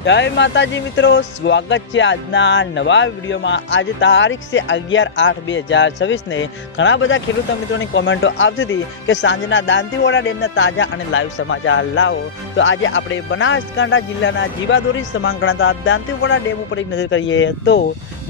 जय माताजी मित्रों, स्वागत है आजना नवा वीडियो में। आज तारीख से 11/8/2026 ने घना बधा खेडूत मित्रों की कमेंटो आवती थी कि सांजना दांतीवाड़ा डेमना ताजा और लाइव समाचार लावो। तो आज आपणे बनासकांठा जिल्लाना जीवादोरी समान गणाता दांतीवाड़ा डेम पर एक नजर करिए तो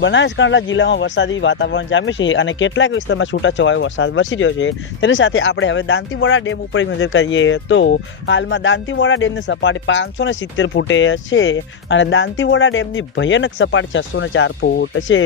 बनासकांठा जिल्ला में वरसादी वातावरण जाम्युं छे अने केटलाक विस्तारमां छूटाछवायो वरसाद वरसी रह्यो छे। तेनी साथे आपणे हवे दांतीवाड़ा डेम पर एक नजर करिए तो हालमां दांतीवाड़ा डेमनी सपाटी 570 फूटे छे અને દાંતીવાડા ડેમની ભયાનક સપાટી 604 ફૂટ છે।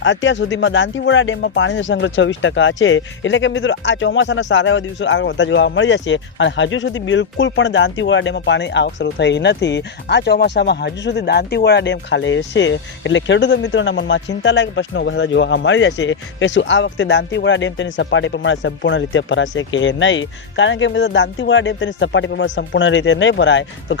અત્યાર સુધીમાં દાંતીવાડા ડેમમાં પાણીનો સંગ્રહ 26% છે। એટલે કે મિત્રો આ ચોમાસાના સારા એવા દિવસો આગળ વધતા જોવા મળી જશે અને હજુ સુધી બિલકુલ પણ દાંતીવાડા ડેમમાં પાણી આવક શરૂ થઈ નથી। આ ચોમાસામાં હજુ સુધી દાંતીવાડા ડેમ ખાલી છે। એટલે ખેડૂતો મિત્રોના મનમાં ચિંતાલાયક પ્રશ્નો ઉભા થતા જોવા મળી જશે કે શું આ વખતે દાંતીવાડા ડેમ તેની સપાટી પ્રમાણે સંપૂર્ણ રીતે ભરાશે કે નહીં। કારણ કે મિત્રો દાંતીવાડા ડેમ તેની સપાટી પ્રમાણે સંપૂર્ણ રીતે નહીં ભરાય તો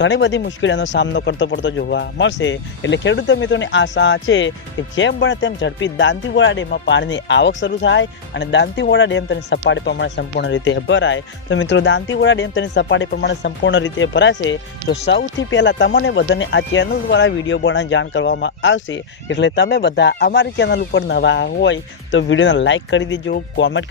ઘણી બધી મુશ્કેલીઓનો સામનો કરતો પડતો જોવા મળશે। એટલે ખેડૂતો મિત્રોની આશા છે કે જેમ બને તેમ ઝડપી દાંતીવાડા ડેમમાં પાણીની આવક શરૂ થાય અને દાંતીવાડા ડેમ તેની સપાટી પ્રમાણે સંપૂર્ણ રીતે ભરાય। તો મિત્રો દાંતીવાડા ડેમ તેની સપાટી પ્રમાણે સંપૂર્ણ રીતે ભરાશે તો સૌથી પહેલા તમને બધાને આ ચેનલ દ્વારા વિડીયો બનાવી જાણ કરવામાં આવશે। એટલે તમે બધા અમારી ચેનલ ઉપર નવા હોય તો વિડીયોને લાઈક કરી દેજો, કોમેન્ટ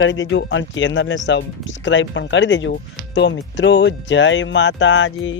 કરી દેજો અને ચેનલને સબસ્ક્રાઈબ પણ કરી દેજો। તો મિત્રો જય માતાજી।